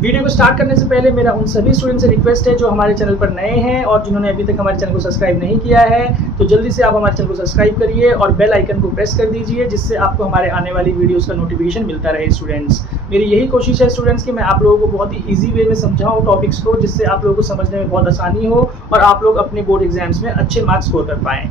Video को start करने से पहले मेरा उन सभी स्टूडेंट से रिक्वेस्ट है जो हमारे चैनल पर नए हैं और जिन्होंने अभी तक हमारे चैनल को सब्सक्राइब नहीं किया है, तो जल्दी से आप हमारे चैनल को सब्सक्राइब करिए और बेल आइकन को प्रेस कर दीजिए, जिससे आपको हमारे आने वाली वीडियोस का नोटिफिकेशन मिलता रहे। स्टूडेंट्स, मेरी यही कोशिश है स्टूडेंट्स कि मैं आप लोगों को बहुत ही ईजी वे में समझाऊँ टॉपिक्स को, जिससे आप लोगों को समझने में बहुत आसानी हो और आप लोग अपने बोर्ड एग्जाम्स में अच्छे मार्क्स स्कोर कर पाएँ।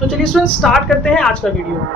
तो चलिए स्टूडेंट्स, स्टार्ट करते हैं आज का वीडियो।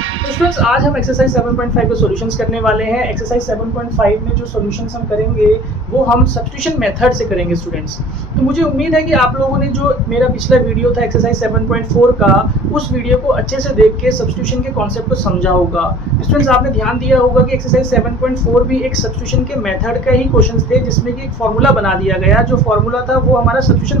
स्टूडेंट्स, आज हम एक्सरसाइज 7.5 के सॉल्यूशंस करने वाले हैं। एक्सरसाइज 7.5 में जो सॉल्यूशंस हम करेंगे वो हम सब्स्टिट्यूशन मेथड से करेंगे स्टूडेंट्स। तो मुझे उम्मीद है कि आप लोगों ने जो मेरा पिछला वीडियो था एक्सरसाइज 7.4 का, उस वीडियो को अच्छे से देख के सब्स्टिट्यूशन के कॉन्सेप्ट को समझा होगा। स्टूडेंट्स, आपने ध्यान दिया होगा कि एक्सरसाइज 7.4 भी एक सब्स्टिट्यूशन के मेथड का ही क्वेश्चन थे, जिसमें कि एक फॉर्मूला बना दिया गया। जो फॉर्मूला था वो हमारा सब्स्टिट्यूशन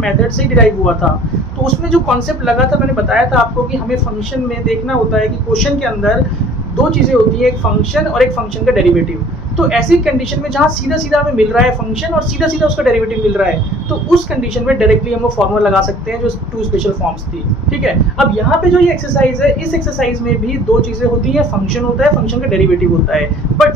मेथड से ही डिराइव हुआ था। तो उसमें जो कॉन्सेप्ट लगा था, मैंने बताया था आपको कि हमें फंक्शन में देखना होता है कि क्वेश्चन के अंदर दो चीजें होती है, एक फंक्शन और एक फंक्शन का डेरिवेटिव। तो ऐसी कंडीशन में जहां सीधा सीधा हमें मिल रहा है फंक्शन और सीधा सीधा उसका डेरिवेटिव मिल रहा है, तो उस कंडीशन में डायरेक्टली हम वो फॉर्मूला लगा सकते हैं जो टू स्पेशल फॉर्म्स थी। ठीक है, अब यहाँ पे जो ये एक्सरसाइज है, इस एक्सरसाइज में भी दो चीजें होती है, फंक्शन होता है, फंक्शन का डेरिवेटिव होता है। बट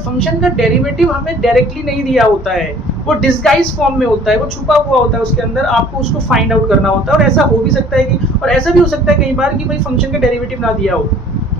फंक्शन का डेरिवेटिव हमें डायरेक्टली नहीं दिया होता है, वो डिस्गाइज फॉर्म में होता है, वो छुपा हुआ होता है उसके अंदर, आपको उसको फाइंड आउट करना होता है। और ऐसा हो भी सकता है कि, और ऐसा भी हो सकता है कई बार कि भाई फंक्शन का डेरिवेटिव ना दिया हो।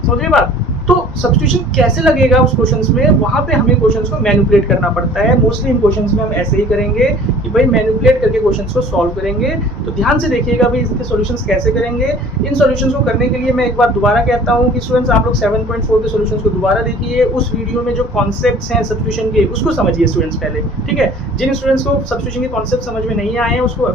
समझिए बात। तो सब्स्टिट्यूशन कैसे लगेगा उस क्वेश्चंस में, वहां पे हमें क्वेश्चंस को मैनिपुलेट करना पड़ता है। मोस्टली इन क्वेश्चंस में हम ऐसे ही करेंगे कि भाई मैनिपुलेट करके क्वेश्चंस को सॉल्व करेंगे। तो ध्यान से देखिएगा भाई इसके सॉल्यूशंस कैसे करेंगे। इन सॉल्यूशंस को करने के लिए मैं एक बार दोबारा कहता हूं कि स्टूडेंट्स, आप लोग 7.4 के सॉल्यूशंस को दोबारा देखिए। उस वीडियो में जो कॉन्सेप्ट्स हैं सब्स्टिट्यूशन के, उसको समझिए स्टूडेंट्स पहले। ठीक है, जिन स्टूडेंट्स को सब्स्टिट्यूशन के कॉन्सेप्ट समझ में नहीं आए हैं, उसको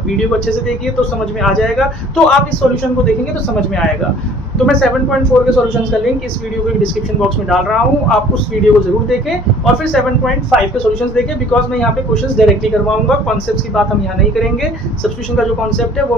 वीडियो को अच्छे से देखिए तो समझ में आ जाएगा। तो आप इस सॉल्यूशन को देखेंगे तो समझ में आएगा। तो मैं 7.4 के सॉल्यूशंस का लिंक इस वीडियो के डिस्क्रिप्शन बॉक्स में डाल रहा हूं, आप उस वीडियो को जरूर देखें और फिर 7.5 के सॉल्यूशंस देखें, बिकॉज मैं यहाँ पे क्वेश्चंस डायरेक्टली करवाऊंगा। कॉन्सेप्ट्स की बात हम यहाँ नहीं करेंगे। सब्स्टिट्यूशन का जो कॉन्सेप्ट है वो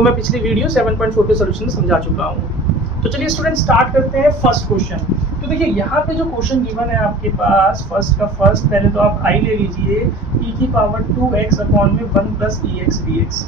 मैं पिछली वीडियो 7.4 के सॉल्यूशन समझा चुका हूँ। तो चलिए स्टूडेंट, स्टार्ट करते हैं फर्स्ट क्वेश्चन। तो देखिए यहाँ पे जो क्वेश्चन गिवन है आपके पास, फर्स्ट का फर्स्ट, पहले तो आप आई ले लीजिए, e की पावर 2x अपॉन में 1 प्लस ex dx।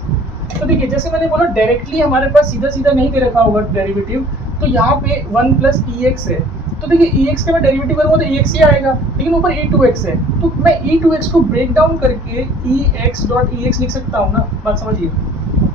तो देखिए जैसे मैंने बोला डायरेक्टली हमारे पास सीधा सीधा नहीं दे रखा होगा डेरिवेटिव, तो यहाँ पे 1 प्लस ex है। तो देखिए ex के मैं डेरिवेटिव करूँगा तो ex ही आएगा, लेकिन ऊपर e2x है, तो मैं e2x को ब्रेक डाउन करके ex डॉट ex लिख सकता हूँ ना। बात समझिए।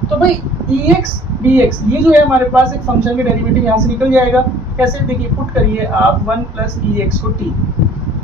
तो भाई ex dx ये जो है हमारे पास एक फंक्शन के डेरिवेटिव यहाँ से निकल जाएगा। कैसे, देखिए पुट करिए आप 1 प्लस ex को t।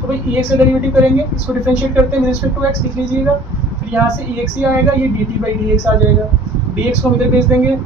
तो भाई ex का डेरिवेटिव करेंगे, इसको डिफरेंशिएट करते हैं विद रिस्पेक्ट टू x, लिख लीजिएगा। फिर यहाँ से ex ही आएगा, ये dt बाई dx आ जाएगा। dx को हम इधर भेज देंगे।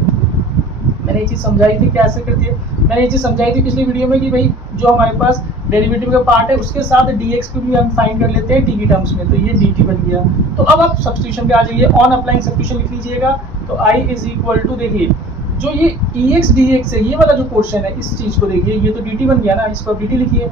मैंने ये चीज़ समझाई थी कैसे करती है, मैंने ये चीज़ समझाई थी पिछली वीडियो में कि भाई जो हमारे पास डेरिवेटिव का पार्ट है उसके साथ dx को भी हम फाइंड कर लेते हैं t की टर्म्स में, तो ये dt बन गया। तो अब आप सब्स्टिट्यूशन पे आ जाइए, ऑन अप्लाइंग सब्स्टिट्यूशन लिख लीजिएगा। तो i इज इक्वल टू, देखिए जो ये ex dx है, ये वाला जो क्वेश्चन है, इस चीज़ को देखिए, ये तो dt बन गया ना, इसको आप dt लिखिए।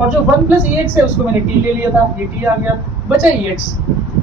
और जो 1 प्लस ex है उसको मैंने t ले लिया था, ये t आ गया, बचा ex।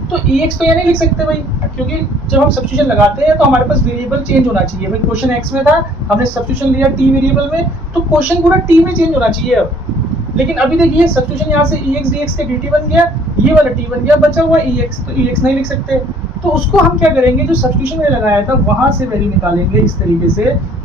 तो ex तो यहाँ नहीं लिख सकते भाई, क्योंकि जब हम सब्स्टिट्यूशन लगाते हैं तो हमारे पास वेरिएबल चेंज होना चाहिए। भाई क्वेश्चन x में था, हमने सब्स्टिट्यूशन लिया t वेरिएबल में, तो क्वेश्चन पूरा t में चेंज होना चाहिए अब। लेकिन अभी देखिए सब्स्टिट्यूशन यहाँ से ex dx के dt बन गया, ये वाला t बन गया, बचा हुआ ex, तो ex नहीं लिख सकते। तो उसको हम क्या करेंगे, जो सब्स्टिट्यूशन में लगाया था वहां से वैल्यू निकालेंगे इस तरीके से।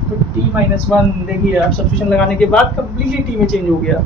तो t-1, देखिए अब सब्स्टिट्यूशन लगाने के बाद कंप्लीटली t में चेंज हो गया।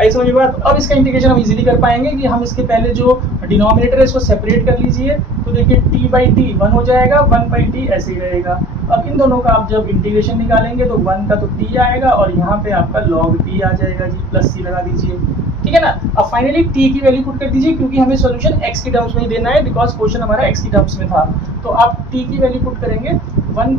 आई समझ में बात। अब इसका इंटीग्रेशन हम इजीली कर पाएंगे कि हम इसके पहले जो डिनोमिनेटर है इसको सेपरेट कर लीजिए। तो देखिए t बाई टी 1 हो जाएगा, 1 बाई टी ऐसे ही रहेगा। अब इन दोनों का आप जब इंटीग्रेशन निकालेंगे तो 1 का तो t आएगा और यहाँ पे आपका log t आ जाएगा जी, प्लस c लगा दीजिए। ठीक है ना। अब फाइनली t की वैल्यू पुट कर दीजिए, क्योंकि हमें सॉल्यूशन x की टर्म्स में ही देना है, बिकॉज क्वेश्चन हमारा x की टर्म्स में था। तो आप t की वैल्यू पुट करेंगे 1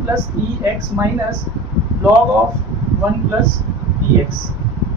plus ex minus log of 1 plus ex।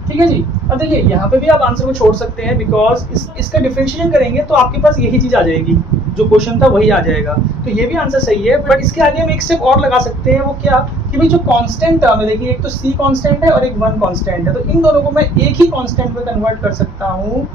ठीक है जी। अब देखिए यहाँ पे भी आप आंसर को छोड़ सकते हैं, बिकॉज इसका डिफरेंशिएशन करेंगे तो आपके पास यही चीज आ जाएगी, जो क्वेश्चन था वही आ जाएगा। तो ये भी आंसर सही है, बट इसके आगे हम एक स्टेप और लगा सकते हैं। वो क्या कि भाई जो कांस्टेंट टर्म है, देखिए एक तो c कांस्टेंट है और एक 1 कांस्टेंट है, तो इन दोनों को मैं एक ही कांस्टेंट में कन्वर्ट कर सकता हूँ।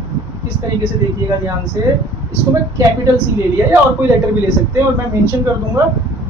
इस तरीके से देखिएगा ध्यान से, इसको मैं कैपिटल C ले लिया, या और कोई लेटर भी ले सकते हैं, और मैं मेंशन कर दूंगा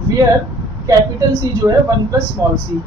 वेयर कैपिटल C जो है 1 प्लस स्मॉल c।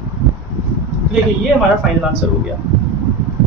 देखिए ये हमारा फाइनल आंसर हो गया।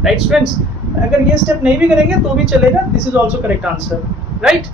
राइट स्टूडेंट्स, अगर ये स्टेप नहीं भी करेंगे तो भी चलेगा, this is also correct answer. Right,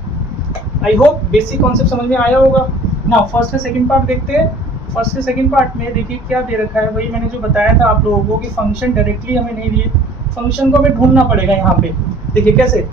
I hope basic concept समझ में आया होगा। नाउ फर्स्ट का सेकंड पार्ट देखते हैं। फर्स्ट के सेकंड पार्ट में देखिए क्या दे रखा है। वही मैंने जो बताया था आप लोगों को कि फंक्शन डायरेक्टली हमें नहीं दिए, फंक्शन को हमें ढूंढना पड़ेगा यहाँ पे। देखिए कैसे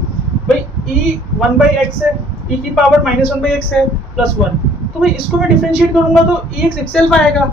भाई, e 1/x है, e की पावर -1/x है +1, तो भाई इसको मैं डिफरेंशिएट करूंगा तो ex itself आएगा,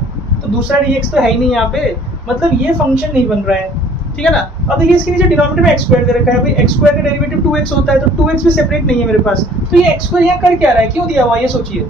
तो दूसरा dx तो है ही नहीं यहाँ पे, मतलब ये फंक्शन नहीं बन रहा है, ठीक है ना। अब देखिए इसके नीचे डिनोमिनेटर में x² दे रखा है, भाई x² का डेरिवेटिव 2x होता है, तो 2x भी सेपरेट नहीं है मेरे पास, तो ये x² यहाँ कर क्या रहा है, क्यों दिया हुआ है ये सोचिए।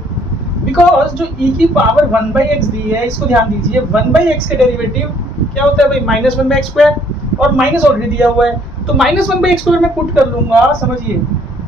बिकॉज जो e की पावर 1/x दी है, इसको ध्यान दीजिए, 1/x का डेरिवेटिव क्या होता है भाई -1/x², और माइनस ऑलरेडी दिया हुआ है, तो -1/x को मैं पुट कर लूंगा, समझिए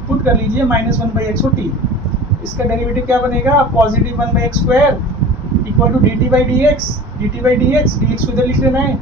पुट कर लीजिए -1/x t, इसका डेरिवेटिव क्या बनेगा, positive 1/x² equal to dt/dx, dx को इधर लिख लेना है।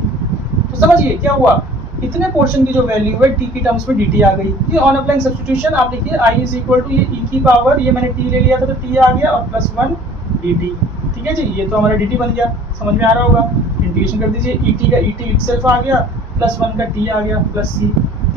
तो समझिए क्या हुआ, इतने पोर्शन की जो वैल्यू है t की टर्म्स में dt आ गई। ये ऑन अप्लाइंग सब्स्टिट्यूशन, आप देखिए i इज इक्वल टू ये e की पावर, ये मैंने t ले लिया था तो t आ गया, और +1 dt, ठीक है जी, ये तो हमारा dt बन गया, समझ में आ रहा होगा। इंटीग्रेशन कर दीजिए, et का et इटसेल्फ आ गया, +1 का t आ गया, प्लस c, t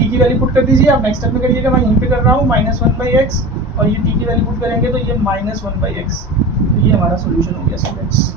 की वैल्यू पुट कर दीजिए, आप नेक्स्ट स्टेप में करिएगा, मैं यहीं पे कर रहा हूँ, -1/x, और ये t की वैल्यू पुट करेंगे तो ये -1/x, तो ये हमारा सोल्यूशन हो गया स्टूडेंट्स,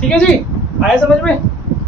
ठीक है जी, आया समझ में,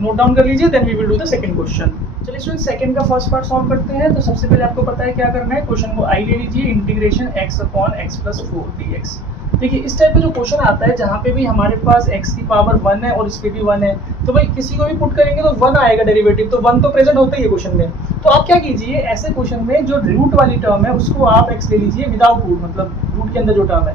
नोट डाउन कर लीजिए, then we will do the second question. चलिए स्टूडेंट सेकंड का फर्स्ट पार्ट सॉल्व करते हैं। तो सबसे पहले आपको पता है क्या करना है, क्वेश्चन को आई ले लीजिए, इंटीग्रेशन x/x+4 dx। देखिए इस टाइप का जो क्वेश्चन आता है जहाँ पे भी हमारे पास x की पावर 1 है और इस पे भी 1 है, तो भाई किसी को भी पुट करेंगे तो 1 आएगा डेरिवेटिव, तो 1 तो प्रेजेंट होता ही है क्वेश्चन में। तो आप क्या कीजिए, ऐसे क्वेश्चन में जो रूट वाली टर्म है उसको आप x ले लीजिए विदाउट रूट, मतलब रूट के अंदर जो टर्म है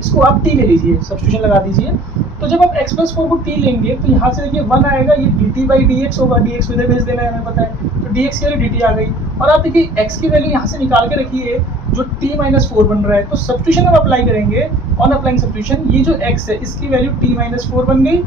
इसको आप t ले लीजिए, सब्स्टिट्यूशन लगा दीजिए। तो जब आप x+4 को t लेंगे तो यहाँ से देखिए 1 आएगा, ये dt/dx होगा, dx को इधर भेज देना है हमें पता है, तो dx की वैल्यू dt आ गई। और आप देखिए x की वैल्यू यहाँ से निकाल के रखिए, जो t-4 बन रहा है, तो सब्स्टिट्यूशन हम अप्लाई करेंगे, ऑन अप्लाइंग सब्स्टिट्यूशन, ये जो x है इसकी वैल्यू t-4 बन गई,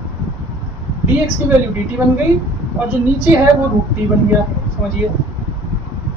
dx की वैल्यू dt बन गई, और जो नीचे है वो √t बन गया, समझिए,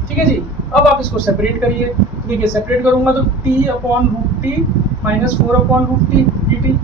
ठीक है जी। अब आप इसको सेपरेट करिए, तो देखिए सेपरेट करूंगा तो t/√t -4/√t dt।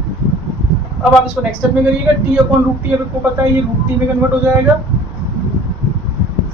अब आप इसको नेक्स्ट स्टेप में करिएगा, t/√t, अब आपको पता है ये √t में कन्वर्ट हो जाएगा,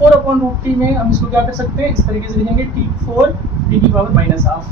4/√t में हम इसको क्या कर सकते हैं, इस तरीके से लिखेंगे t4 t की पावर -½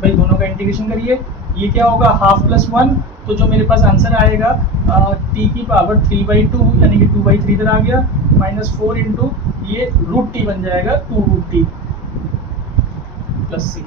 भाई दोनों का इंटीग्रेशन करिए, ये क्या होगा ½ + 1, तो जो मेरे पास आंसर आएगा t की पावर 3/2 यानी कि 2/3 इधर आ गया, -4 इंटू ये √t बन जाएगा 2√t + c,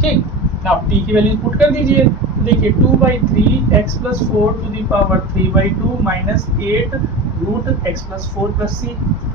ठीक। आप t की वैल्यू पुट कर दीजिए, तो देखिए 2/3 x+4 to the power 3/2 -8 √x+4 + c।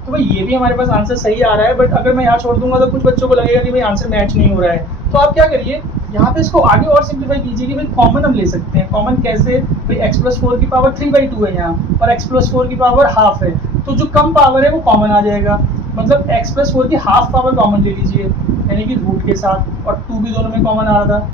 तो भाई ये भी हमारे पास आंसर सही आ रहा है, बट अगर मैं यहाँ छोड़ दूंगा तो कुछ बच्चों को लगेगा कि भाई आंसर मैच नहीं हो रहा है। तो आप क्या करिए, यहाँ पे इसको आगे और सिंप्लीफाई कीजिए कि भाई कॉमन हम ले सकते हैं। कॉमन कैसे, भाई x+4 की पावर 3/2 है यहाँ, और x+4 की पावर ½ है, तो जो कम पावर है वो कॉमन आ जाएगा, मतलब x+4 की ½ पावर कॉमन ले लीजिए, यानी कि रूट के साथ, और 2 भी दोनों में कॉमन आ रहा था।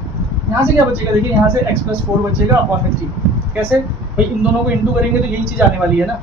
यहाँ से क्या बचेगा, देखिए यहाँ से x+4 बचेगा अपॉन में 3, कैसे भाई इन दोनों को इंटू करेंगे तो यही चीज़ आने वाली है ना।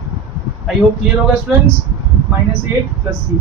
आई होप क्लियर होगा स्टूडेंट्स, -8 + c,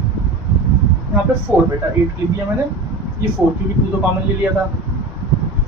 यहाँ पे 4 बेटा 8 लिख दिया मैंने, ये 4 क्योंकि 2 तो कॉमन ले लिया था,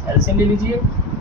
एलसीएम ले लीजिए,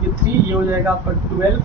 ये 3, ये हो जाएगा आपका 12।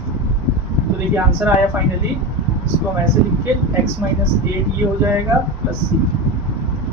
तो देखिए आंसर आया फाइनली, इसको हम ऐसे लिख के x - 8 ये हो जाएगा + c।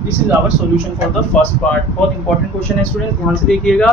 This is our solution for the first part. बहुत इंपॉर्टेंट क्वेश्चन है स्टूडेंट्स, ध्यान से देखिएगा।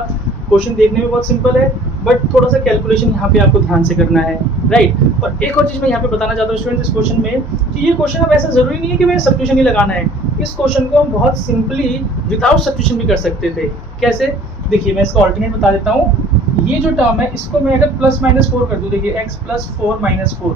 क्वेश्चन देखने में बहुत सिंपल है, बट थोड़ा सा कैलकुलेशन यहाँ पे आपको ध्यान से करना है, राइट। और एक और चीज़ मैं यहाँ पे बताना चाहता हूँ स्टूडेंट्स इस क्वेश्चन में, कि ये क्वेश्चन अब ऐसा जरूरी नहीं है कि मैं सब्स्टिट्यूशन ही लगाना है। इस क्वेश्चन को हम बहुत सिंपली विदाउट सब्स्टिट्यूशन भी कर सकते थे। कैसे, देखिए मैं इसका ऑल्टरनेट बता देता हूँ। ये जो टर्म है इसको मैं अगर +-4 कर दूँ, देखिए x+4 - 4,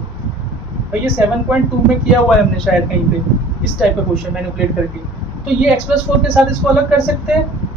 भाई ये 7.2 में किया हुआ है हमने शायद कहीं पे, इस टाइप का क्वेश्चन मैनिपुलेट करके, तो ये x+4 के साथ इसको अलग कर सकते हैं।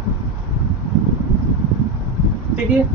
देखिए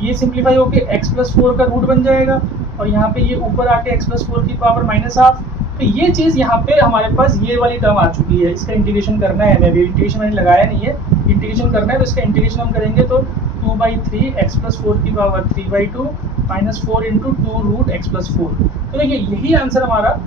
ये सिंप्लीफाई होके x+4 का रूट बन जाएगा, और यहाँ पे ये ऊपर आके x+4 की पावर -½ तो ये चीज़ यहाँ पे हमारे पास ये वाली टर्म आ चुकी है। इसका इंटीग्रेशन करना है, मैं अभी इंटीग्रेशन मैंने लगाया नहीं है, इंटीग्रेशन करना है, तो इसका इंटीग्रेशन हम करेंगे तो 2/3 x+4 की पावर 3/2 -4 इंटू 2 √x+4। तो देखिए यही आंसर हमारा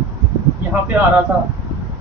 यहाँ पे आ रहा था,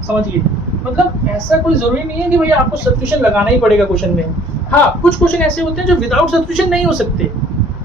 समझिए। मतलब ऐसा कोई ज़रूरी नहीं है कि भैया आपको सब्स्टिट्यूशन लगाना ही पड़ेगा क्वेश्चन में। हाँ, कुछ क्वेश्चन ऐसे होते हैं जो विदाउट सब्स्टिट्यूशन नहीं हो सकते।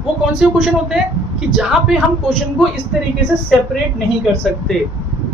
वो कौन से क्वेश्चन होते हैं कि जहाँ पे हम क्वेश्चन को इस तरीके से सेपरेट नहीं कर सकते,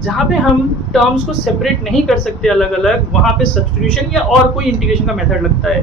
जहाँ पे हम टर्म्स को सेपरेट नहीं कर सकते अलग अलग, वहाँ पे सब्स्टिट्यूशन या और कोई इंटीग्रेशन का मेथड लगता है।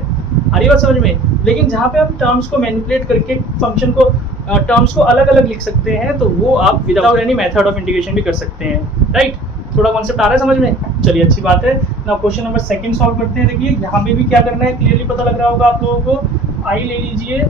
आ रही बात समझ में। लेकिन जहाँ पे हम टर्म्स को मैनिपुलेट करके फंक्शन को टर्म्स को अलग अलग लिख सकते हैं, तो वो आप without any method of integration भी कर सकते हैं, राइट। थोड़ा कॉन्सेप्ट आ रहा है समझ में? चलिए अच्छी बात है। ना क्वेश्चन नंबर सेकंड सॉल्व करते हैं। देखिए यहाँ पे भी क्या करना है, क्लियरली पता लग रहा होगा आप लोगों को। आई ले लीजिए,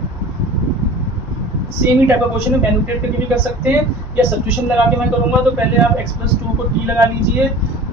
सेम ही टाइप का क्वेश्चन है, मैनिपुलेट करके भी कर सकते हैं या सब्स्टिट्यूशन लगा के मैं करूँगा। तो पहले आप x + 2 को t लगा लीजिए,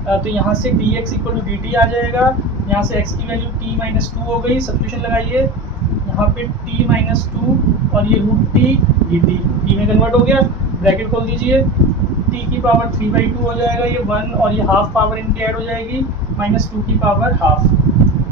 तो यहाँ से dx = dt आ जाएगा। यहाँ से x की वैल्यू t - 2 हो गई, सब्स्टिट्यूशन लगाइए यहाँ पे t - 2 और ये √t dt, t में कन्वर्ट हो गया, ब्रैकेट खोल दीजिए, t की पावर 3/2 हो जाएगा ये 1, और ये हाफ पावर इनकी ऐड हो जाएगी -2 की पावर हाफ,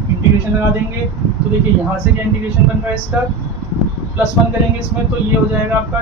इंटीग्रेशन लगा देंगे। तो देखिए यहाँ से क्या इंटीग्रेशन बन रहा है इसका, +1 करेंगे इसमें तो ये हो जाएगा आपका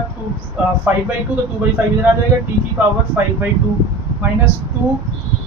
5/2, तो 2/5 इधर आ जाएगा, t की पावर 5/2 -2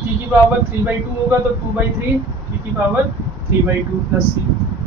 t की पावर 3/2 होगा तो 2/3 t की पावर 3/2 + c।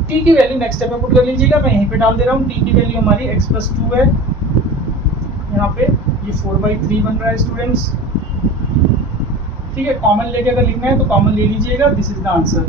t की वैल्यू नेक्स्ट स्टेप में पुट कर लीजिएगा, मैं यहीं पे डाल दे रहा हूँ। t की वैल्यू हमारी x + 2 है, यहाँ पे ये 4/3 बन रहा है स्टूडेंट्स। ठीक है, कॉमन लेके अगर लिखना है तो कॉमन ले लीजिएगा, this is the answer.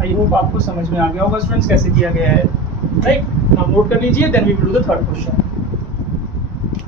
I hope आपको समझ में आ गया होगा स्टूडेंट्स कैसे किया गया है, राइट। नाउ नोट कर लीजिए, then we will do the third question.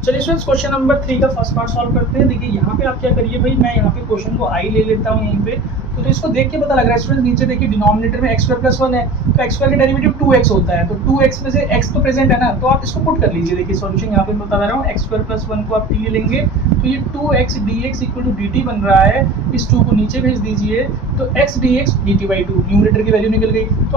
चलिए स्टूडेंट्स क्वेश्चन नंबर 3 का फर्स्ट पार्ट सॉल्व करते हैं। देखिए यहाँ पे आप क्या करिए भाई, मैं यहाँ पे क्वेश्चन को आई ले लेता हूँ यहीं पे, तो इसको देख के पता लग रहा है स्टूडेंट्स, नीचे देखिए डिनोमिनेटर में x² + 1 है, तो x² का डेरिवेटिव 2x होता है, तो 2x में से x तो प्रेजेंट है ना, तो आप इसको पुट कर लीजिए। देखिए सॉल्यूशन यहाँ पे मैं बता रहा हूँ, x² + 1 को आप t लेंगे तो ये 2x dx = dt बन रहा है, इस 2 को नीचे भेज दीजिए तो x dx dt/2, न्यूमरेटर की वैल्यू निकल गई। तो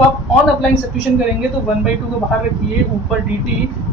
आप ऑन अप्लाइंग सब्स्टिट्यूशन करेंगे तो 1/2 को बाहर रखिए, ऊपर dt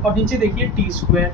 और नीचे देखिए t²।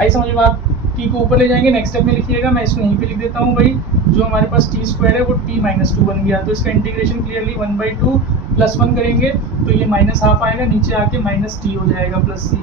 आई समझ में बात, t को ऊपर ले जाएंगे, नेक्स्ट स्टेप में लिखिएगा, मैं इसको यहीं पे लिख देता हूँ भाई, जो हमारे पास t² है वो t - 2 बन गया, तो इसका इंटीग्रेशन क्लियरली 1/2 +1 करेंगे तो ये -½ आएगा, नीचे आके -t हो जाएगा +c,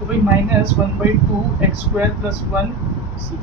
तो भाई -1/2 x² + 1c।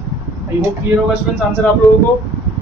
I hope clear होगा स्टूडेंट्स आंसर आप लोगों को,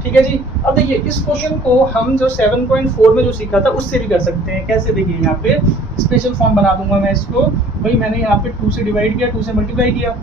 ठीक है जी। अब देखिए इस क्वेश्चन को हम जो 7.4 में जो सीखा था उससे भी कर सकते हैं। कैसे, देखिए यहाँ पे स्पेशल फॉर्म बना दूंगा मैं इसको, भाई मैंने यहाँ पे 2 से डिवाइड किया, 2 से मल्टीप्लाई किया,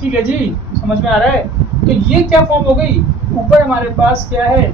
ठीक है जी, समझ में आ रहा है। तो ये क्या फॉर्म हो गई, ऊपर हमारे पास क्या है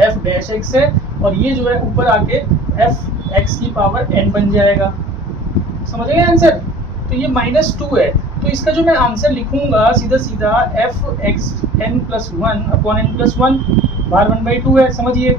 f' है, और ये जो है ऊपर आके fx की पावर n बन जाएगा, समझ गए आंसर। तो ये -2 है, तो इसका जो मैं आंसर लिखूंगा सीधा सीधा fxn + 1/n+1 बार 1/2 है, समझिए।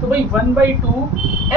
तो भाई 1/2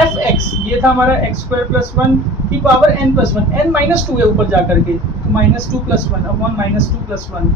fx, ये था हमारा x² + 1 की पावर n+1, n -2 है ऊपर जा करके, तो -2 + 1 अपॉन -2 + 1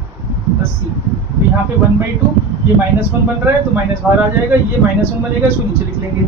+ c। तो यहाँ पे 1/2, ये -1 बन रहा है तो माइनस बाहर आ जाएगा, ये -1 बनेगा, इसको नीचे लिख लेंगे।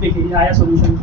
देखिए ये आया सॉल्यूशन।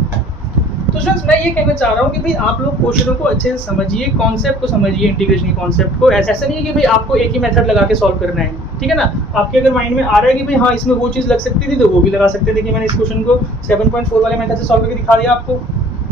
तो स्टूडेंट्स मैं ये कहना चाह रहा हूँ कि भाई आप लोग क्वेश्चनों को अच्छे से समझिए, कॉन्सेप्ट को समझिए, इंटीग्रेशन के कॉन्सेप्ट को। ऐसा नहीं है कि भाई आपको एक ही मेथड लगा के सॉल्व करना है, ठीक है ना। आपके अगर माइंड में आ रहा है कि भाई हाँ इसमें वो चीज़ लग सकती थी तो वो भी लगा सकते थे, कि मैंने इस क्वेश्चन को 7.4 वाले मेथड से सॉल्व करके दिखा दिया आपको।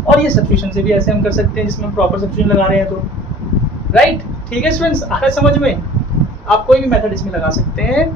और ये सब्स्टिट्यूशन से भी ऐसे हम कर सकते हैं जिसमें प्रॉपर सब्स्टिट्यूशन लगा रहे हैं तो, राइट, ठीक है स्टूडेंट्स, आ रहा है समझ में। आप कोई भी मेथड इसमें लगा सकते हैं।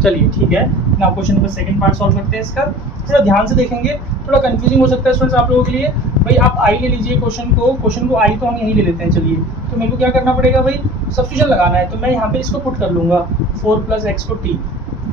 चलिए ठीक है, now question number second part solve करते हैं इसका। थोड़ा ध्यान से देखेंगे, थोड़ा कंफ्यूजिंग हो सकता है स्टूडेंट्स आप लोगों के लिए। भाई आप आई ले लीजिए क्वेश्चन को आई तो हम यहीं ले लेते हैं। चलिए तो मेरे को क्या करना पड़ेगा भाई, सब्स्टिट्यूशन लगाना है, तो मैं यहाँ पे इसको पुट कर लूँगा 4 + x को t,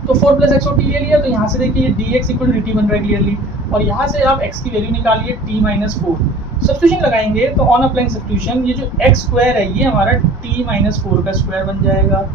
तो 4 + x को t ले लिया, तो यहाँ से देखिए dx = dt बन रहा है क्लियरली, और यहाँ से आप x की वैल्यू निकालिए t - 4, सब्स्टिट्यूशन लगाएंगे तो ऑन अप्लाइंग सब्स्टिट्यूशन ये जो x² है ये हमारा t - 4 का स्क्वायर बन जाएगा,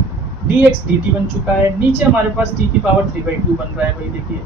dx dt बन चुका है, नीचे हमारे पास t की पावर 3/2 बन रहा है भाई, देखिए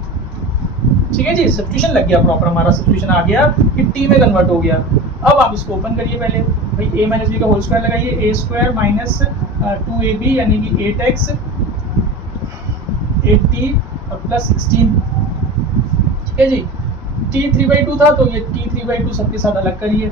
ठीक है जी, सब्स्टिट्यूशन लग गया प्रॉपर, हमारा सब्स्टिट्यूशन आ गया कि t में कन्वर्ट हो गया। अब आप इसको ओपन करिए पहले, भाई a - b का होल स्क्वायर लगाइए, a² - 2ab यानी कि 8x 8t और +16, ठीक है जी। t 3/2 था तो ये t 3/2 सबके साथ अलग करिए,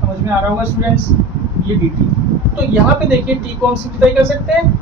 समझ में आ रहा होगा स्टूडेंट्स, ये dt। तो यहाँ पे देखिए t को हम सिंप्लीफाई कर सकते हैं,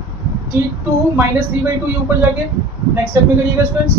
t2 - 3/2 ये ऊपर जाके नेक्स्ट स्टेप में करिएगा स्टूडेंट्स,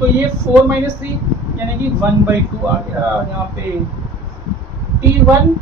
तो ये 4 - 3 यानी कि 1/2 आ गया यहाँ पे, t1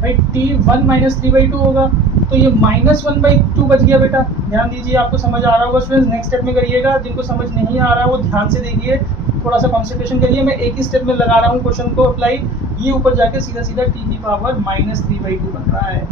भाई t1 - 3/2 होगा, तो ये -1/2 बच गया बेटा। ध्यान दीजिए, आपको समझ आ रहा होगा स्टूडेंट्स, नेक्स्ट स्टेप में करिएगा, जिनको समझ नहीं आ रहा है वो ध्यान से देखिए, थोड़ा सा कॉन्सेंट्रेशन करिए। मैं एक ही स्टेप में लगा रहा हूँ क्वेश्चन को अप्लाई, ये ऊपर जाके सीधा सीधा t की पावर -3/2 बन रहा है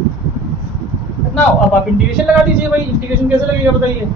ना। अब आप इंटीग्रेशन लगा दीजिए भाई, इंटीग्रेशन कैसे लगेगा बताइए,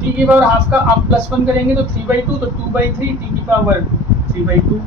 t की पावर हाफ का आप +1 करेंगे तो 3/2, तो 2/3 t की पावर 3/2,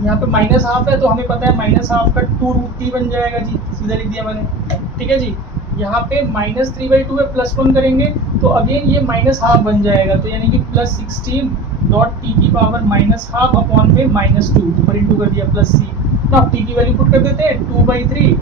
यहाँ पे -½ है तो हमें पता है -½ का 2√t बन जाएगा जी, सीधा लिख दिया मैंने। ठीक है जी। यहाँ पे -3/2 है, +1 करेंगे तो अगेन ये -12 बन जाएगा, तो यानी कि +16 डॉट टी की पावर -12 अपॉन में -2 ऊपर इंटू कर दिया प्लस सी। ना टी की वैल्यू पुट कर देते हैं 2/3,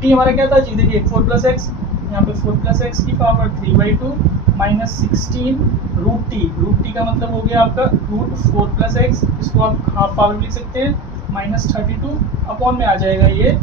टी हमारा क्या था जी, देखिए 4 + x, यहाँ पे 4 + x की पावर 3/2 -16 रूट टी का मतलब हो गया आपका √4 + x, इसको आप हाफ पावर लिख सकते हैं -32 अपॉन में आ जाएगा ये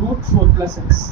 √4 + x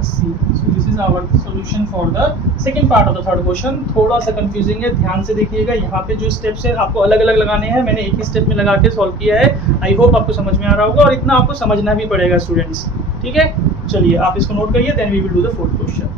C. So this is our solution for the second part of the third question. थोड़ा सा कंफ्यूजिंग है, ध्यान से देखिएगा। यहाँ पे जो स्टेप्स है आपको अलग अलग लगाने हैं, मैंने एक ही स्टेप में लगा के सॉल्व किया है। आई होप आपको समझ में आ रहा होगा, और इतना आपको समझना भी पड़ेगा स्टूडेंट्स, ठीक है। चलिए आप इसको नोट करिए, then we will do the fourth question.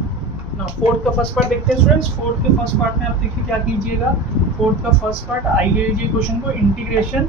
ना फोर्थ का फर्स्ट पार्ट देखते हैं स्टूडेंट्स। फोर्थ के फर्स्ट पार्ट में आप देखिए क्या कीजिएगा। फोर्थ का फर्स्ट पार्ट आइए लीजिए क्वेश्चन को, इंटीग्रेशन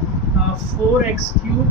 4x³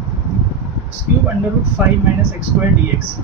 √5 - x² dx।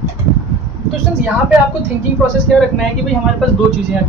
तो स्टूडेंट्स यहाँ पे आपको थिंकिंग प्रोसेस क्या रखना है कि भाई हमारे पास दो चीज़ें हैं।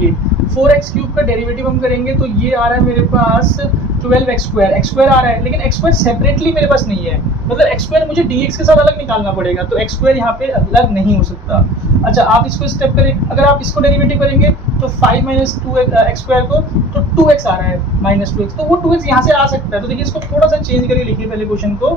4x³ का डेरिवेटिव हम करेंगे तो ये आ रहा है मेरे पास 12x², x² आ रहा है, लेकिन x² सेपरेटली मेरे पास नहीं है, मतलब x² मुझे dx के साथ अलग निकालना पड़ेगा, तो x² यहाँ पे अलग नहीं हो सकता। अच्छा, आप इसको स्टेप करें, अगर आप इसको डेरिवेटिव करेंगे तो 5 - 2x² को तो 2x आ रहा है -2x, तो वो 2x यहाँ से आ सकता है। तो देखिए इसको थोड़ा सा चेंज करके लिखिए पहले क्वेश्चन को,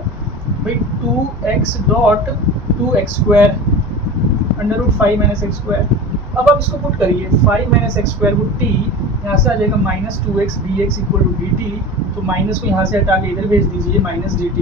भाई 2x डॉट 2x² √5 - x²। अब आप इसको पुट करिए 5 - x² को t, यहाँ से आ जाएगा -2x dx = dt, तो माइनस को यहाँ से हटा के इधर भेज दीजिए -dt,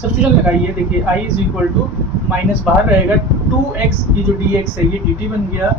सब्स्टिट्यूशन लगाइए। देखिए i = माइनस बाहर रहेगा 2x, ये जो dx है ये dt बन गया,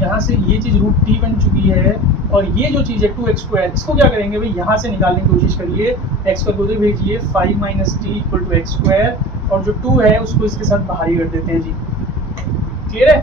यहाँ से ये चीज़ √t बन चुकी है, और ये जो चीज़ है 2x², इसको क्या करेंगे भाई यहाँ से निकालने की कोशिश करिए, x² को उधर भेजिए 5 - t = x², और जो 2 है उसको इसके साथ बाहर ही कर देते हैं जी, क्लियर है।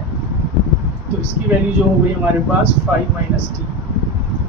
तो इसकी वैल्यू जो हो गई हमारे पास 5 - t।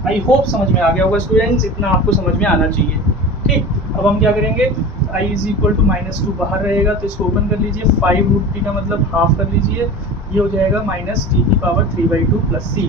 आई होप समझ में आ गया होगा स्टूडेंट्स, इतना आपको समझ में आना चाहिए, ठीक। अब हम क्या करेंगे, i = -2 बाहर रहेगा तो इसको ओपन कर लीजिए, 5√t का मतलब हाफ कर लीजिए, ये हो जाएगा -t की पावर 3/2 + c।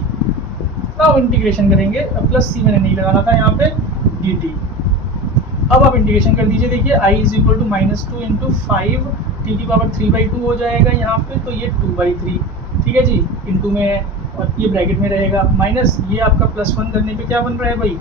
अब इंटीग्रेशन करेंगे, प्लस c मैंने नहीं लगाना था यहाँ पे, dt। अब आप इंटीग्रेशन कर दीजिए, देखिए i = -2 × 5 t की पावर 3/2 हो जाएगा यहाँ पे, तो ये 2/3, ठीक है जी, इंटू में है, और ये ब्रैकेट में रहेगा, माइनस ये आपका +1 करने पे क्या बन रहा है भाई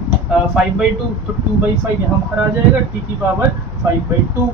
5/2, तो 2/5 यहाँ बाहर आ जाएगा, t की power 5/2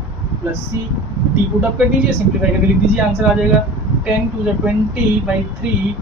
+ c। t put up कर दीजिए, सिंप्लीफाई करके लिख दीजिए, आंसर आ जाएगा 10 × 20/3,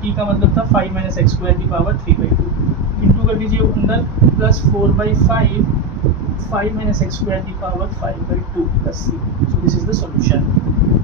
t का मतलब था 5 - x² की पावर 3/2, इंटू कर दीजिए अंदर +4/5 5 - x² की power 5/2 + c। So this is the solution.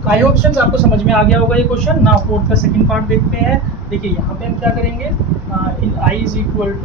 I hope students आपको समझ में आ गया होगा ये क्वेश्चन। नाउ फोर्थ का सेकंड पार्ट देखते हैं। देखिए यहाँ पे हम क्या करेंगे, इन i =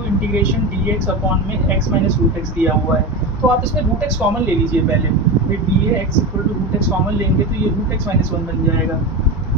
इंटीग्रेशन dx अपॉन में x - √x दिया हुआ है, तो आप इसमें √x कॉमन ले लीजिए पहले, फिर dx = √x कॉमन लेंगे तो ये √x - 1 बन जाएगा।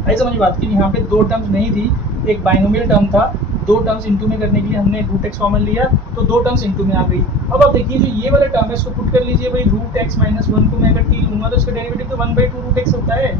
आई समझ बात की, यहाँ पे दो टर्म्स नहीं थी, एक बाइनोमियल टर्म था, दो टर्म्स इंटू में करने के लिए हमने √x कॉमन लिया, तो दो टर्म्स इंटू में आ गई। अब आप देखिए जो ये वाला टर्म है इसको पुट कर लीजिए भाई, √x - 1 को मैं अगर t लूँगा तो इसका डेरिवेटिव तो 1/2 √x होता है,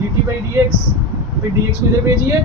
dt/dx, फिर dx को इधर भेजिए,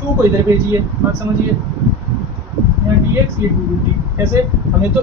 2 को इधर भेजिए, बात समझिए, यहाँ dx ये 2dt, कैसे, हमें तो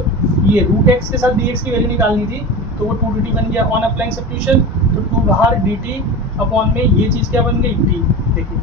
ये √x के साथ dx की वैल्यू निकालनी थी, तो वो 2dt बन गया ऑन अप्लाइंग सब्स्टिट्यूशन, तो 2 बाहर dt अपॉन में ये चीज़ क्या बन गई t। देखिए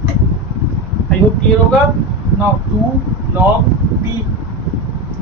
आई होप क्लियर होगा। नाउ 2 log t,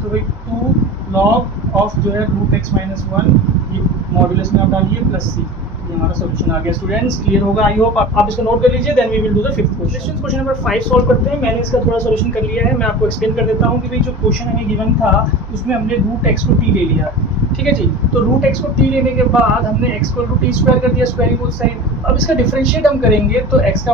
तो भाई 2 log ऑफ जो है √x - 1, ये मॉड्यूलस में आप डालिए +c, ये हमारा सॉल्यूशन आ गया स्टूडेंट्स, क्लियर होगा। आई होप आप इसको नोट कर लीजिए, then we will do the fifth question. Question number 5 solve करते हैं। मैंने इसका थोड़ा सॉल्यूशन कर लिया है, मैं आपको एक्सप्लेन कर देता हूँ कि भाई जो क्वेश्चन हमें गिवन था उसमें हमने √x को t ले लिया, ठीक है जी। तो √x को t लेने के बाद हमने x को t² कर दिया, स्क्वायरिंग बोथ साइड। अब इसका डिफरेंशिएट हम करेंगे तो x का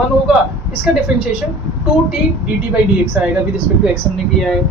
1 होगा, इसका डिफरेंशिएशन 2t dt/dx आएगा, विद रिस्पेक्ट टू x हमने किया है,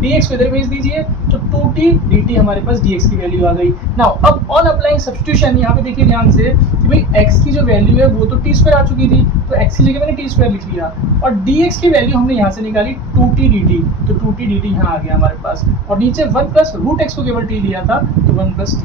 dx को इधर भेज दीजिए, तो 2t dt हमारे पास dx की वैल्यू आ गई। नाउ अब ऑन अप्लाइंग सब्स्टिट्यूशन, यहाँ पे देखिए ध्यान से कि भाई x की जो वैल्यू है वो तो t² आ चुकी थी, तो x की जगह मैंने t² लिख लिया, और dx की वैल्यू हमने यहाँ से निकाली 2t dt, तो 2t dt यहाँ आ गया हमारे पास, और नीचे 1 + √x को केवल t लिया था, तो 1 + t।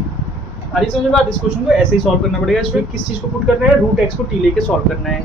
आगे समझ में बात, इस क्वेश्चन को ऐसे ही सॉल्व करना पड़ेगा। इसमें किस चीज़ को पुट करना है, √x को t लेके सॉल्व करना है,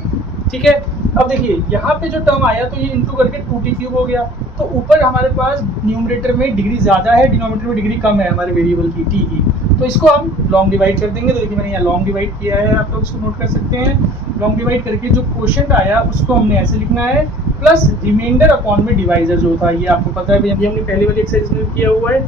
ठीक है। अब देखिए यहाँ पे जो टर्म आया तो ये इंटू करके 2t³ हो गया, तो ऊपर हमारे पास न्यूमरेटर में डिग्री ज़्यादा है, डिनोमिनेटर में डिग्री कम है हमारे वेरिएबल की t की, तो इसको हम लॉन्ग डिवाइड कर देंगे। तो देखिए मैंने यहाँ लॉन्ग डिवाइड किया है, आप लोग इसको नोट कर सकते हैं। लॉन्ग डिवाइड करके जो क्वोशिएंट आया उसको हमने ऐसे लिखना है, प्लस रिमाइंडर अपॉन में डिवाइजर जो था, ये आपको पता है भैया, हमने पहले वाली एक्सरसाइज में किया हुआ है।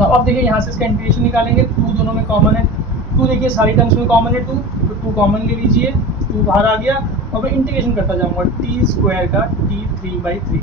अब देखिए यहाँ से इसका इंटीग्रेशन निकालेंगे, 2 दोनों में कॉमन है, 2 देखिए सारी टर्म्स में कॉमन है 2, तो 2 कॉमन ले लीजिए, 2 बाहर आ गया। और मैं इंटीग्रेशन करता जाऊँगा, टी स्क्वायर का टी 3/3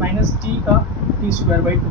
माइनस टी का टी स्क्वायर बाई 2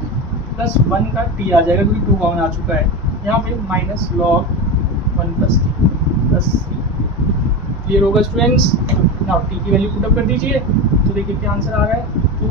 प्लस 1 का टी आ जाएगा क्योंकि 2 कॉमन आ चुका है यहाँ पे, minus log 1 plus T plus C. Clear होगा स्टूडेंट्स? नाउ टी की वैल्यू पुटअप कर दीजिए, तो देखिए क्या आंसर आ रहा है, 2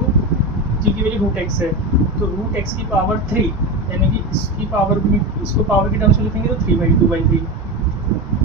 टी की वैल्यू √x है, तो √x की पावर 3, यानी कि इसकी पावर में, इसको पावर के टर्म्स में लिखेंगे तो 3/2/3।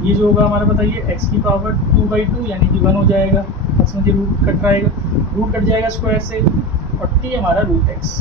ये जो होगा हमारा बताइए x की पावर 2/2 यानी कि 1 हो जाएगा, इसमें रूट कट जाएगा, रूट कट जाएगा स्क्वायर से, और t हमारा √x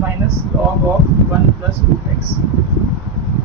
minus log of 1 plus √x।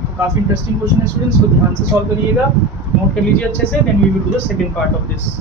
तो काफ़ी इंटरेस्टिंग क्वेश्चन है स्टूडेंट्स, को ध्यान से सॉल्व करिएगा, नोट कर लीजिए अच्छे से, then we will do the second part of this.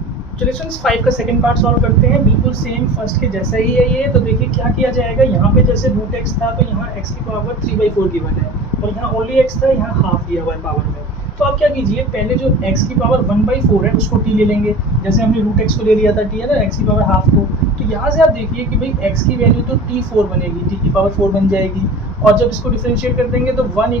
चलिए स्टूडेंट्स 5 का सेकंड पार्ट सॉल्व करते हैं, बिल्कुल सेम फर्स्ट के जैसा ही है ये। तो देखिए क्या किया जाएगा, यहाँ पे जैसे √x था तो यहाँ x की पावर 3/4 गिवन है, और यहाँ ओनली x था, यहाँ हाफ दिया हुआ है पावर में। तो आप क्या कीजिए, पहले जो x की पावर 1/4 है उसको t ले लेंगे, जैसे हमने √x को ले लिया था t है ना, x की पावर हाफ को। तो यहाँ से आप देखिए कि भाई x की वैल्यू तो t4 बनेगी, t की पावर 4 बन जाएगी, और जब इसको डिफरेंशिएट कर देंगे तो 1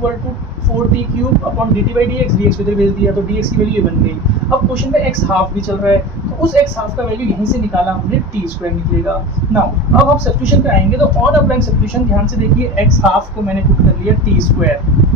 = 4t³ अपॉन dt/dx, dx इधर भेज दिया तो dx की वैल्यू ये बन गई। अब क्वेश्चन में x हाफ भी चल रहा है, तो उस x हाफ का वैल्यू यहीं से निकाला हमने, t² निकलेगा। नाउ अब हम सब्स्टिट्यूशन पे आएंगे, तो ऑन अप्लाइंग सब्स्टिट्यूशन, ध्यान से देखिए x हाफ को मैंने पुट कर लिया t²,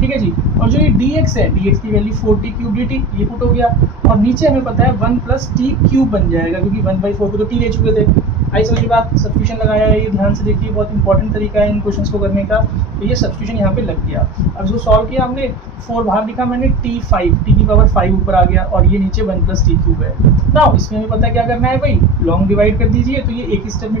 ठीक है जी, और जो ये dx है, dx की वैल्यू 4t³ dt, ये पुट हो गया, और नीचे हमें पता है 1 + t³ बन जाएगा, क्योंकि 1/4 को तो t ले चुके थे। आई समझ बात, सब्स्टिट्यूशन लगाया है, ये ध्यान से देखिए, बहुत इंपॉर्टेंट तरीका है इन क्वेश्चंस को करने का। तो ये सब्स्टिट्यूशन यहाँ पे लग गया। अब जो सॉल्व किया हमने, 4 बाहर लिखा मैंने, t5, t की पावर 5 ऊपर आ गया, और ये नीचे 1 + t³ है। नाउ इसमें हमें पता है क्या करना है भाई, लॉन्ग डिवाइड कर दीजिए, तो ये एक ही स्टेप में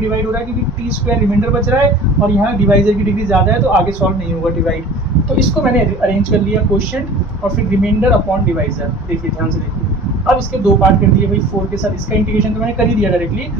डिवाइड हो रहा है क्योंकि t² रिमाइंडर बच रहा है, और यहाँ डिवाइजर की डिग्री ज़्यादा है तो आगे सॉल्व नहीं होगा डिवाइड। तो इसको मैंने अरेंज कर लिया क्वोशिएंट, और फिर रिमाइंडर अपॉन डिवाइजर। देखिए ध्यान से देखिए, अब इसके 2 पार्ट कर दिए भाई, 4 के साथ इसका इंटीग्रेशन तो मैंने कर ही दिया डायरेक्टली,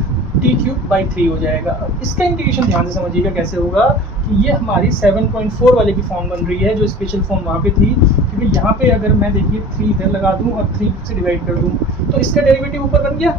t³/3 हो जाएगा। अब इसका इंटीग्रेशन ध्यान से समझिएगा कैसे होगा, कि ये हमारी 7.4 वाले की फॉर्म बन रही है, जो स्पेशल फॉर्म वहाँ पे थी, क्योंकि यहाँ पे अगर मैं देखिए 3 इधर लगा दूँ और 3 से डिवाइड कर दूँ, तो इसका डेरिवेटिव ऊपर बन गया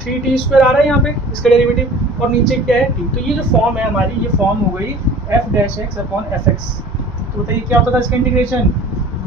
3t² आ रहा है यहाँ पे इसका डेरिवेटिव, और नीचे क्या है t। तो ये जो फॉर्म है हमारी, ये फॉर्म हो गई f'(x/fx)। तो बताइए क्या होता था इसका इंटीग्रेशन,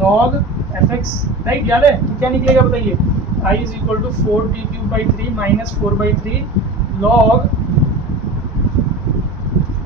log fx, राइट, याद है? तो क्या निकलेगा बताइए, I = 4t³ minus 4/3 log,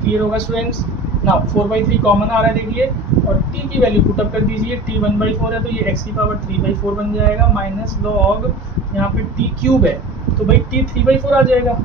clear होगा स्टूडेंट्स? नाउ 4/3 कॉमन आ रहा है देखिए, और t की वैल्यू पुटअप कर दीजिए, t 1/4 है तो ये x की पावर 3/4 बन जाएगा, माइनस log यहाँ पे t³ है तो भाई t 3/4 आ जाएगा,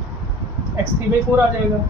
x 3/4 आ जाएगा।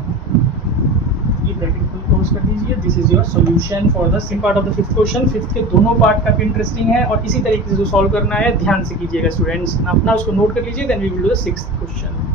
ये ब्रैकेट को क्लोज कर दीजिए। This is your solution for the second part of the fifth question. Fifth के दोनों पार्ट काफी इंटरेस्टिंग है, और इसी तरीके से जो सॉल्व करना है ध्यान से कीजिएगा स्टूडेंट्स, अपना उसको नोट कर लीजिए, then we will do the sixth question.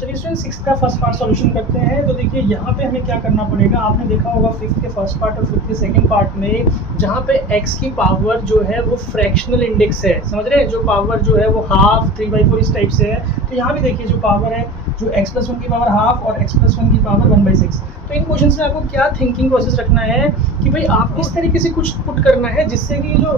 चलिए स्टूडेंट सिक्स्थ का फर्स्ट पार्ट सॉल्यूशन करते हैं। तो देखिए यहाँ पे हमें क्या करना पड़ेगा, आपने देखा होगा फिफ्थ के फर्स्ट पार्ट और फिफ्थ के सेकंड पार्ट में, जहाँ पे x की पावर जो है वो फ्रैक्शनल इंडेक्स है, समझ रहे हैं, जो पावर जो है वो हाफ 3/4 इस टाइप से है। तो यहाँ भी देखिए जो पावर है, जो x+1 की पावर हाफ और x+1 की पावर 1/6। तो इन क्वेश्चंस में आपको क्या थिंकिंग प्रोसेस रखना है कि भाई आपको इस तरीके से कुछ पुट करना है जिससे कि जो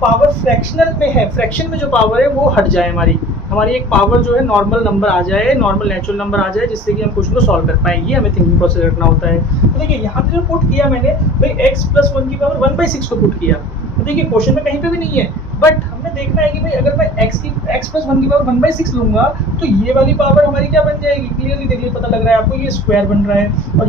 पावर फ्रैक्शनल में है, फ्रैक्शन में जो पावर है वो हट जाए, हमारी एक पावर जो है नॉर्मल नंबर आ जाए, नॉर्मल नेचुरल नंबर आ जाए, जिससे कि हम क्वेश्चन को सॉल्व कर पाए। ये हमें थिंकिंग प्रोसेस रखना होता है। तो देखिए यहाँ पे जो पुट किया मैंने भाई x+1 की पावर 1/6 को पुट किया, तो देखिए क्वेश्चन में कहीं पे भी नहीं है, बट हमने देखना है कि भाई अगर मैं x+1 की पावर 1/6 लूंगा तो ये वाली पावर हमारी क्या बन जाएगी, क्लियरली देखिए पता लग रहा है आपको, ये स्क्वायर बन रहा है और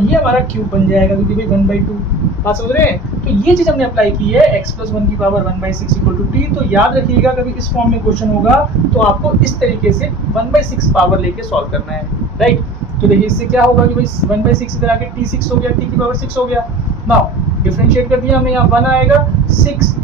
ये हमारा क्यूब बन जाएगा, क्योंकि भाई 1/2, बात समझ रहे हैं। तो ये चीज हमने अप्लाई की है, x+1 की पावर 1/6 = t। तो याद रखिएगा कभी इस फॉर्म में क्वेश्चन होगा तो आपको इस तरीके से 1/6 पावर लेके सॉल्व करना है, राइट। तो देखिए इससे क्या होगा कि भाई 1/6 इधर आके t6 हो गया, t की पावर 6 हो गया। नाउ डिफरेंशिएट कर दिया हमें, यहाँ 1 आएगा, 6t⁵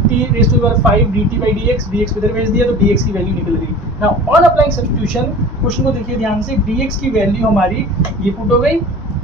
dt/dx, dx इधर भेज दिया तो dx की वैल्यू निकल गई। Now on applying substitution, question को देखिए ध्यान से, dx की वैल्यू हमारी ये पुट हो गई,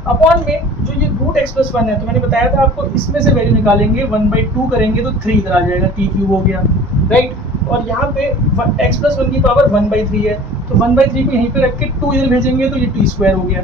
अपॉन में जो ये √x+1 है, तो मैंने बताया था आपको, इसमें से वैल्यू निकालेंगे, 1/2 करेंगे तो 3 इधर आ जाएगा, t³ हो गया, राइट। और यहाँ पे x+1 की पावर 1/3 है, तो 1/3 को यहीं पे रख के 2 इधर भेजेंगे तो ये t² हो गया,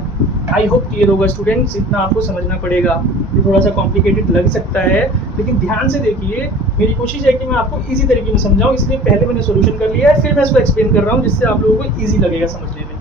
आई होप क्लियर होगा स्टूडेंट्स, इतना आपको समझना पड़ेगा। ये थोड़ा सा कॉम्प्लिकेटेड लग सकता है, लेकिन ध्यान से देखिए, मेरी कोशिश है कि मैं आपको इजी तरीके में समझाऊं, इसलिए पहले मैंने सॉल्यूशन कर लिया है, फिर मैं इसको एक्सप्लेन कर रहा हूँ, जिससे आप लोगों को ईजी लगेगा समझने में।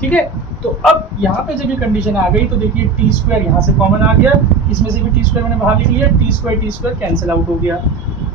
ठीक है, तो अब यहाँ पे जब ये कंडीशन आ गई तो देखिए टी स्क्वायर यहाँ से कॉमन आ गया, इसमें से भी टी स्क्वायर मैंने बाहर लिख लिया, टी स्क्वायर कैंसिल आउट हो गया,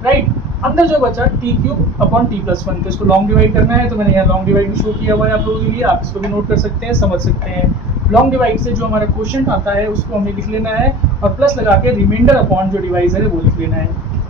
राइट। अंदर जो बचा T cube upon T plus one, तो इसको लॉन्ग डिवाइड करना है, तो मैंने यहाँ लॉन्ग डिवाइड भी शो किया हुआ है आप लोगों के लिए, आप इसको भी नोट कर सकते हैं, समझ सकते हैं। लॉन्ग डिवाइड से जो हमारा क्वेश्चन आता है उसको हमें लिख लेना है, और प्लस लगा के रिमाइंडर अपॉन जो डिवाइजर है वो लिख लेना है।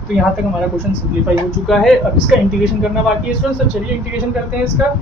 तो यहाँ तक हमारा क्वेश्चन सिंप्लीफाई हो चुका है। अब इसका इंटीग्रेशन करना बाकी है स्टूडेंट्स, तो चलिए इंटीग्रेशन करते हैं इसका।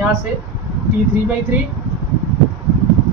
यहाँ से t3/3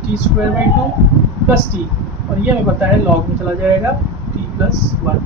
T square by 2 plus T, और ये हमें पता है लॉग में चला जाएगा t प्लस 1।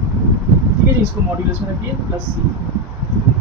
ठीक है जी, इसको मॉड्यूलस में रखिए प्लस सी।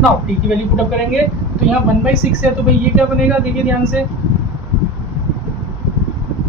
नाउ टी की वैल्यू पुटअप करेंगे, तो यहाँ 1/6 है, तो भाई ये क्या बनेगा, देखिए ध्यान से,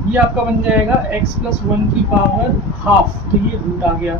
ये आपका बन जाएगा x प्लस 1 की पावर हाफ, तो ये रूट आ गया।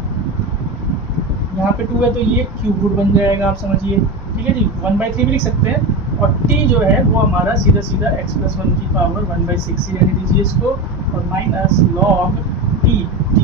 यहाँ पे 2 है तो ये क्यूब रूट बन जाएगा, आप समझिए। ठीक है जी, 1/3 भी लिख सकते हैं, और t जो है वो हमारा सीधा सीधा x प्लस 1 की पावर 1/6 ही रहने दीजिए इसको, और माइनस log t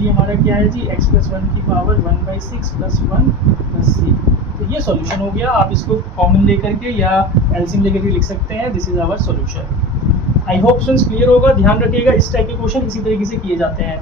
हमारा क्या है जी, x प्लस 1 की पावर 1/6 प्लस 1 प्लस c। तो ये सॉल्यूशन हो गया, आप इसको कॉमन लेकर के या एलसीएम लेकर के लिख सकते हैं, this is our solution. I hope students clear होगा, ध्यान रखिएगा इस टाइप के क्वेश्चन इसी तरीके से किए जाते हैं,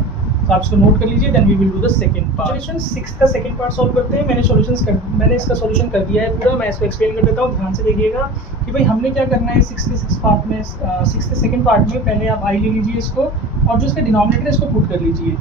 तो आप इसको नोट कर लीजिए, then we will do the second part. चलिए 6 का सेकंड पार्ट सॉल्व करते हैं। मैंने इसका सॉल्यूशन कर दिया है पूरा, मैं इसको एक्सप्लेन कर देता हूँ, ध्यान से देखिएगा कि भाई हमने क्या करना है 6 के सेकंड पार्ट में। पहले आप आई ले लीजिए इसको, और जो इसका डिनोमिनेटर है इसको पुट कर लीजिए।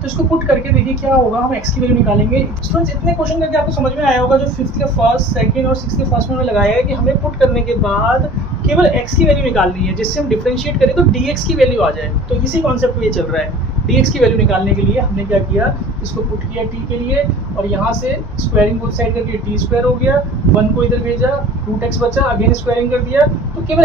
तो इसको पुट करके देखिए क्या होगा, हम x की वैल्यू निकालेंगे। स्टूडेंट्स इतने क्वेश्चन करके आपको समझ में आया होगा, जो 5th के फर्स्ट, सेकंड और 6th के फर्स्ट में लगाया है कि हमें पुट करने के बाद केवल x की वैल्यू निकालनी है, जिससे हम डिफरेंशिएट करें तो dx की वैल्यू आ जाए। तो इसी कॉन्सेप्ट में ये चल रहा है। dx की वैल्यू निकालने के लिए हमने क्या किया, इसको पुट किया t के लिए, और यहाँ से स्क्वायरिंग बोथ साइड करके t स्क्वायर हो गया, 1 को इधर भेजा, रूट x बचा, अगेन स्क्वायरिंग कर दिया, तो केवल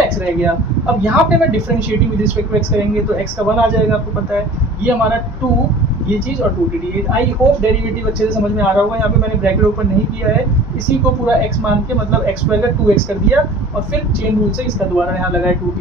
x रह गया। अब यहाँ पे मैं differentiating with respect to x करेंगे तो x का 1 आ जाएगा, आपको पता है। ये हमारा 2 ये चीज़ और 2t। आई होप डेरिवेटिव अच्छे से समझ में आ रहा होगा। यहाँ पे मैंने ब्रैकेट ओपन नहीं किया है, इसी को पूरा x मान के, मतलब x स्क्वायर का 2x कर दिया, और फिर चेन रूल से इसका दोबारा यहाँ लगाए 2t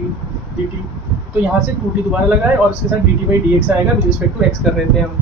dt, तो यहाँ से 2t दोबारा लगाए, और उसके साथ dt/dx आएगा विद रिस्पेक्ट टू x कर रहे थे हम,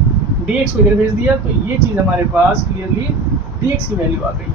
dx को इधर भेज दिया, तो ये चीज़ हमारे पास क्लियरली dx की वैल्यू आ गई।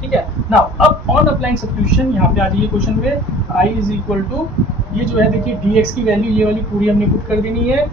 ठीक है, नाउ अब ऑन अप्लाइंग सब्स्टिट्यूशन, यहाँ पे आ जाइए क्वेश्चन में, i इज इक्वल टू, ये जो है देखिए dx की वैल्यू ये वाली पूरी हमने पुट कर देनी है,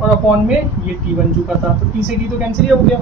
और अपॉन में ये t बन चुका था, तो t से t तो कैंसिल ही हो गया,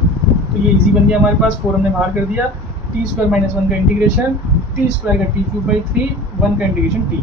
तो ये इजी बन गया हमारे पास, 4 हमने बाहर कर दिया, t स्क्वायर माइनस 1 का इंटीग्रेशन, t स्क्वायर का t³/3, 1 का इंटीग्रेशन t,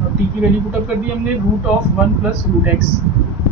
और t की वैल्यू पुटअप कर दी हमने, root of 1 plus root x,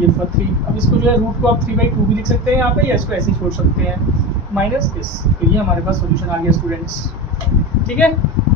ये फॉर 3। अब इसको जो है रूट को आप 3/2 भी लिख सकते हैं यहाँ पे, या इसको ऐसे ही छोड़ सकते हैं, माइनस दिस। तो ये हमारे पास सॉल्यूशन आ गया स्टूडेंट्स। ठीक है,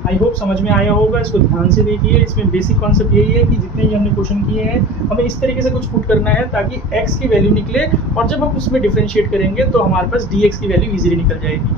आई होप समझ में आया होगा, इसको ध्यान से देखिए। इसमें बेसिक कॉन्सेप्ट यही है कि जितने भी हमने क्वेश्चन किए हैं, हमें इस तरीके से कुछ पुट करना है ताकि x की वैल्यू निकले, और जब हम उसमें डिफरेंशिएट करेंगे तो हमारे पास dx की वैल्यू इजीली निकल जाएगी,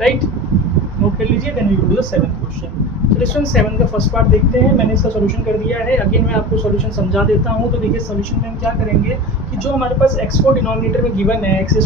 राइट। नोट कर लीजिए, then we will do the 7th question. चलिए स्टूडेंट 7 का फर्स्ट पार्ट देखते हैं। मैंने इसका सॉल्यूशन कर दिया है, अगेन मैं आपको सॉल्यूशन समझा देता हूँ। तो देखिए सॉल्यूशन में हम क्या करेंगे कि जो हमारे पास x को डिनोमिनेटर में गिवन है x⁴,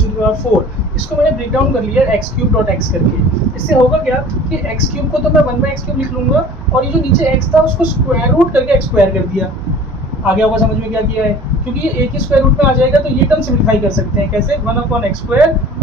इसको मैंने ब्रेक डाउन कर लिया x³ करके। इससे होगा क्या कि x³ को तो मैं 1/x³ लिख लूँगा, और ये जो नीचे x था उसको स्क्वायर रूट करके x स्क्वायर कर दिया। आगे होगा समझ में क्या किया है, क्योंकि ये एक ही स्क्वायर रूट में आ जाएगा, तो ये टर्म सिम्प्लीफाई कर सकते हैं कैसे, 1/x²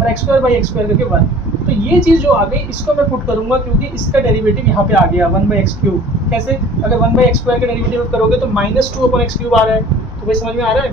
और x² करके 1। तो ये चीज़ जो आ गई इसको मैं पुट करूंगा, क्योंकि इसका डेरिवेटिव यहाँ पे आ गया 1/x³। कैसे, अगर 1/x² का डेरिवेटिव करोगे तो -2/x³ आ रहा है, तो भाई समझ में आ रहा है,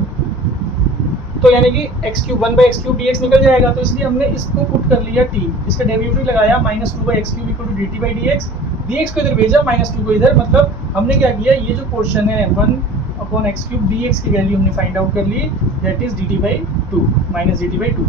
तो यानी कि x³ 1/x³ dx निकल जाएगा। तो इसलिए हमने इसको पुट कर लिया t, इसका डेरिवेटिव लगाया -2/x³ = dt/dx, dx को इधर भेजा, -2 को इधर, मतलब हमने क्या किया, ये जो पोर्शन है 1/x³ dx की वैल्यू हमने फाइंड आउट कर ली, दैट इज dt/2 -dt/2।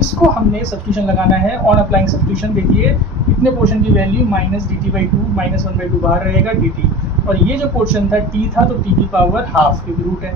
इसको हमने सब्स्टिट्यूशन लगाना है, ऑन अप्लाइंग सब्स्टिट्यूशन। देखिए इतने पोर्शन की वैल्यू -dt/2 -1/2 बाहर रहेगा dt, और ये जो पोर्शन था t था, तो t की पावर हाफ, क्योंकि रूट है।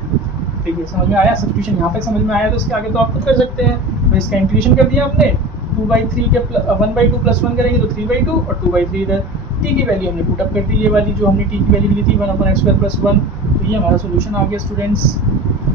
देखिए समझ में आया, सब्स्टिट्यूशन यहाँ तक समझ में आया, तो इसके आगे तो आप खुद कर सकते हैं। तो इसका इंटीग्रेशन कर दिया हमने, 2/3 के 1/2 प्लस 1 करेंगे तो 3/2, और 2/3 इधर। t की वैल्यू हमने पुटअप कर दी, ये वाली जो हमने t की वैल्यू ली थी 1/x² + 1। तो ये हमारा सोल्यूशन आ गया स्टूडेंट्स।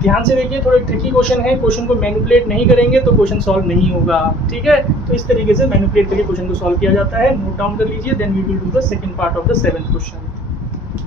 ध्यान से देखिए, थोड़े ट्रिकी क्वेश्चन है, क्वेश्चन को मैनिपुलेट नहीं करेंगे तो क्वेश्चन सॉल्व नहीं होगा। ठीक है, तो इस तरीके से मैनिपुलेट करके क्वेश्चन को सॉल्व किया जाता है। नोट डाउन कर लीजिए, then we will do the second part of the 7th question.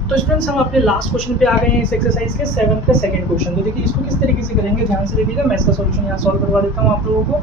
तो स्टूडेंट्स हम अपने लास्ट क्वेश्चन पे आ गए हैं इस एक्सरसाइज के 7th का सेकंड क्वेश्चन। तो देखिए इसको किस तरीके से करेंगे, ध्यान से देखिएगा। मैं इसका सॉल्यूशन यहाँ सॉल्व करवा देता हूँ आप लोगों को।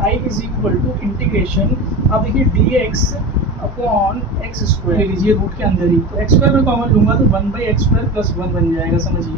I is equal to integration, अब देखिए D X upon x square ले लीजिए रूट के अंदर ही, तो एक्स स्क्वायर में कॉमन लूंगा तो 1/x स्क्वायर प्लस 1 बन जाएगा, समझिए।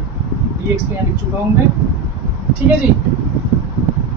डी एक्स तो यहाँ लिख चुका हूँ मैं, ठीक है जी।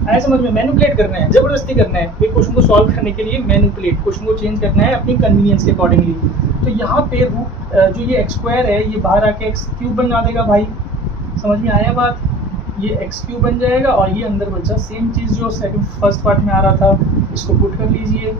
आया समझ में? मैनिपुलेट करना है, जबरदस्ती करना है एक क्वेश्चन को सॉल्व करने के लिए। मैनिपुलेट, क्वेश्चन को चेंज करना है अपनी कन्वीनियंस के अकॉर्डिंगली। तो यहाँ पे रूट जो ये एक्स स्क्वायर है ये बाहर आके एक्स क्यूब बना देगा भाई, समझ में आया बात? ये एक्स क्यूब बन जाएगा और ये अंदर बचा सेम चीज़ जो फर्स्ट पार्ट में आ रहा था, इसको पुट कर लीजिए।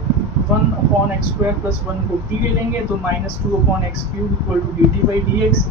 1/x स्क्वायर प्लस 1 को टी ले लेंगे तो -2/x cube equal to D T by D X.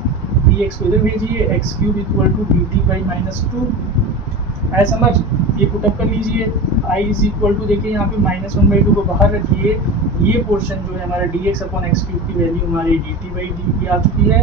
D X को इधर भेजिए, X cube equal to D T by -2। आया समझ? ये पुटअप कर लीजिए। आई इज इक्वल टू, देखिए यहाँ पे -1/2 को बाहर रखिए, ये पोर्शन जो है हमारा D X upon X cube की वैल्यू हमारी D T by D T आ चुकी है,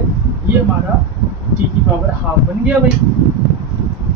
ये हमारा टी की पावर हाफ बन गया भाई।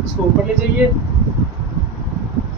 इसको ऊपर ले जाइए,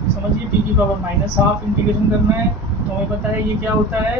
समझिए टी की पावर -हाफ इंटीग्रेशन करना है तो हमें पता है ये क्या होता है,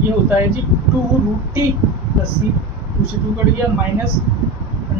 ये होता है जी 2√t प्लस सी, 2 से 2 कट गया, minus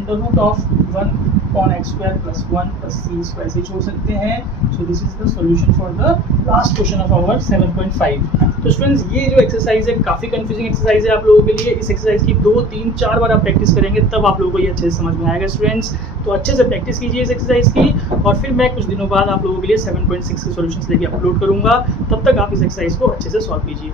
√1/x square plus 1 plus C, इसको ऐसे छोड़ सकते हैं। So this is the solution for the last question of our 7.5। तो स्टूडेंट्स ये जो एक्सरसाइज है काफ़ी कंफ्यूजिंग एक्सरसाइज है आप लोगों के लिए। इस एक्सरसाइज की 2, 3, 4 बार आप प्रैक्टिस करेंगे तब आप लोगों को ये अच्छे से समझ में आएगा स्टूडेंट्स। तो अच्छे से प्रैक्टिस कीजिए इस एक्सरसाइज की, और फिर मैं कुछ दिनों बाद आप लोगों के लिए 7.6 के सॉल्यूशंस लेके अपलोड करूँगा। तब तक आप इस एक्सरसाइज को अच्छे से सॉल्व कीजिए।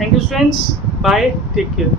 Thank you students, bye, take care.